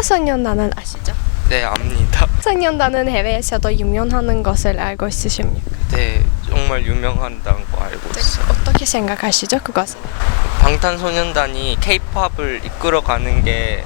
방탄소년단은 아시죠? 네, 압니다. 방탄소년단은 해외에서도 유명하는 것을 알고 있으십니까? 네, 정말 유명하다는 거 알고 있어요. 어떻게 생각하시죠, 그것은? 방탄소년단이 K-팝을 이끌어가는 게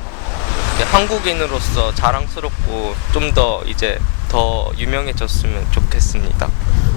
한국인으로서 자랑스럽고 좀 더 이제 더 유명해졌으면 좋겠습니다.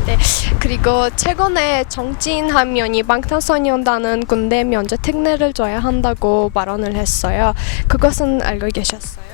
네, 그리고 최근에 정치인 한 명이 방탄소년단은 군대 면제 특례를 줘야 한다고 발언을 했어요. 그것은 알고 계셨어요?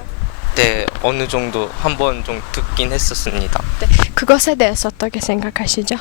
네, 어느 정도 한번 좀 듣긴 했었습니다. 네, 그것에 대해서 어떻게 생각하시죠?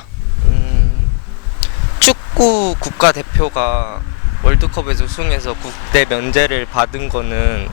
축구 국가대표가 월드컵에서 우승해서 국대 면제를 받은 거는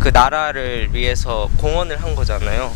그 나라를 위해서 공헌을 한 거잖아요.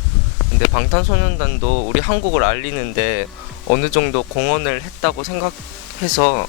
근데 방탄소년단도 우리 한국을 알리는데 어느 정도 공헌을 했다고 생각해서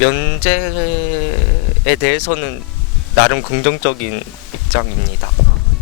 면제에 대해서는 나름 긍정적인 입장입니다.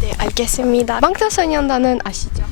네, 알겠습니다. 방탄소년단은 아시죠?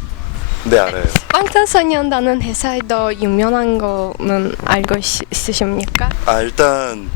네, 알아요. 방탄소년단은 회사에도 유명한 거는 알고 있으십니까? 일단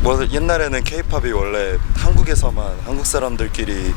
뭐 옛날에는 K-팝이 원래 한국에서만 한국 사람들끼리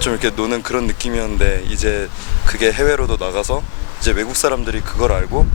좀 이렇게 노는 그런 느낌이었는데 이제 그게 해외로도 나가서 이제 외국 사람들이 그걸 알고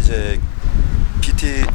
이제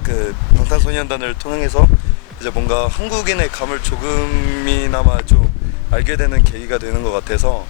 그 방탄소년단을 통해서 이제 뭔가 한국인의 감을 조금이나마 좀 알게 되는 계기가 되는 것 같아서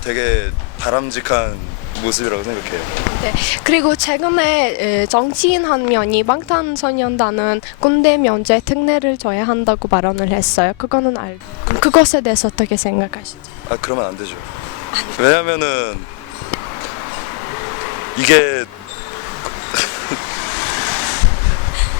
되게 바람직한 모습이라고 생각해요. 네, 그리고 최근에 정치인 한 명이 방탄소년단은 군대 면제 특례를 줘야 한다고 발언을 했어요. 그거는 알고. 그럼 그것에 대해서 어떻게 생각하시죠? 그러면 안 되죠. 왜냐면은 이게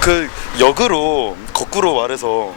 그 역으로 거꾸로 말해서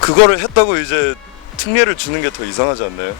그거를 했다고 이제 특례를 주는 게 더 이상하지 않나요?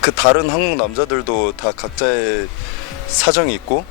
그 다른 한국 남자들도 다 각자의 사정이 있고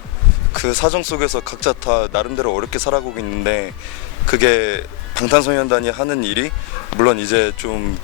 그 사정 속에서 각자 다 나름대로 어렵게 살아가고 있는데 그게 방탄소년단이 하는 일이 물론 이제 좀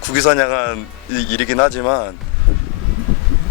국위선양한 일이긴 하지만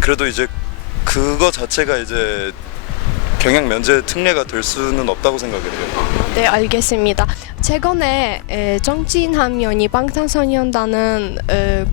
그래도 이제 그거 자체가 이제 경영 면제 특례가 될 수는 없다고 생각을 해요. 네, 알겠습니다. 최근에 정치인 한 명이 방탄소년단은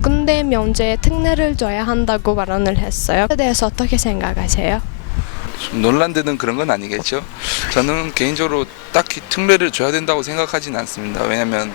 군대 면제 특례를 줘야 한다고 발언을 했어요. 그에 대해서 어떻게 생각하세요? 좀 논란되는 그런 건 아니겠죠. 저는 개인적으로 딱히 특례를 줘야 된다고 생각하지는 않습니다. 왜냐하면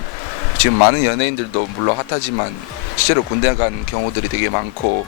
지금 많은 연예인들도 물론 핫하지만 실제로 군대 간 경우들이 되게 많고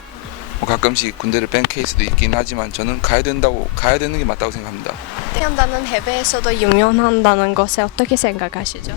가끔씩 군대를 뺀 케이스도 있긴 하지만 저는 가야 되는 게 맞다고 생각합니다. 방탄소년단은 해외에서도 유명한다는 것에 어떻게 생각하시죠?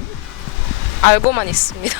알고만 있습니다.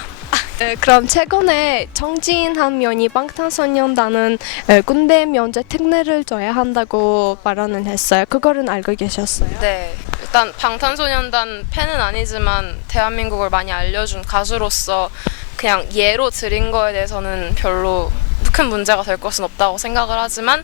네, 그럼 최근에 정치인 한 명이 방탄소년단은 군대 면제 특례를 줘야 한다고 발언을 했어요. 그거는 알고 계셨어요? 네, 일단 방탄소년단 팬은 아니지만 대한민국을 많이 알려준 가수로서 그냥 예로 드린 거에 대해서는 별로 큰 문제가 될 것은 없다고 생각을 하지만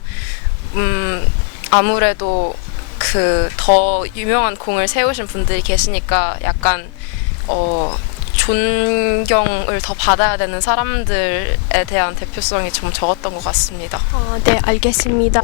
아무래도 그 더 유명한 공을 세우신 분들이 계시니까 약간 존경을 더 받아야 되는 사람들에 대한 대표성이 좀 적었던 것 같습니다. 네, 알겠습니다.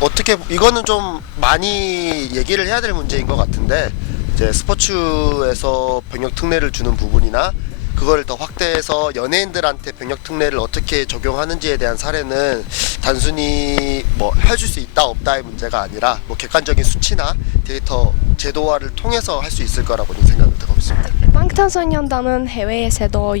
어떻게 이거는 좀 많이 얘기를 해야 될 문제인 것 같은데 이제 스포츠에서 병역 특례를 주는 부분이나 그걸 더 확대해서 연예인들한테 병역 특례를 어떻게 적용하는지에 대한 사례는 단순히 뭐 해줄 수 있다 없다의 문제가 아니라 뭐 객관적인 수치나 데이터 제도화를 통해서 할 수 있을 거라고는 생각을 하고 있습니다. 방탄소년단은 해외에서도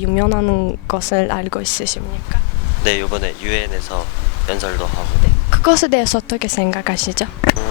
유명한 것을 알고 있으십니까? 네, 이번에 유엔에서 연설도 하고. 네, 그것에 대해서 어떻게 생각하시죠?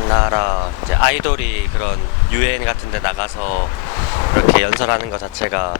나라 이제 아이돌이 그런 유엔 같은 데 나가서 이렇게 연설하는 것 자체가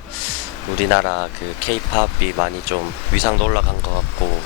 우리나라 그 K-팝이 많이 좀 위상도 올라간 것 같고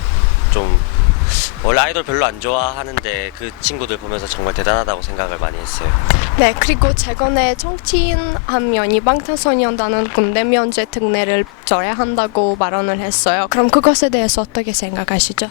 좀 원래 아이돌 별로 안 좋아하는데 그 친구들 보면서 정말 대단하다고 생각을 많이 했어요. 네, 그리고 최근에 정치인 한 명이 방탄소년단은 군대 면제 특례를 줘야 한다고 발언을 했어요. 그럼 그것에 대해서 어떻게 생각하시죠?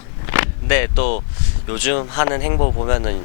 근데 또 요즘 하는 행보 보면은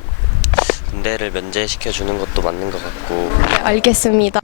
군대를 면제시켜 주는 것도 맞는 것 같고. 네, 알겠습니다.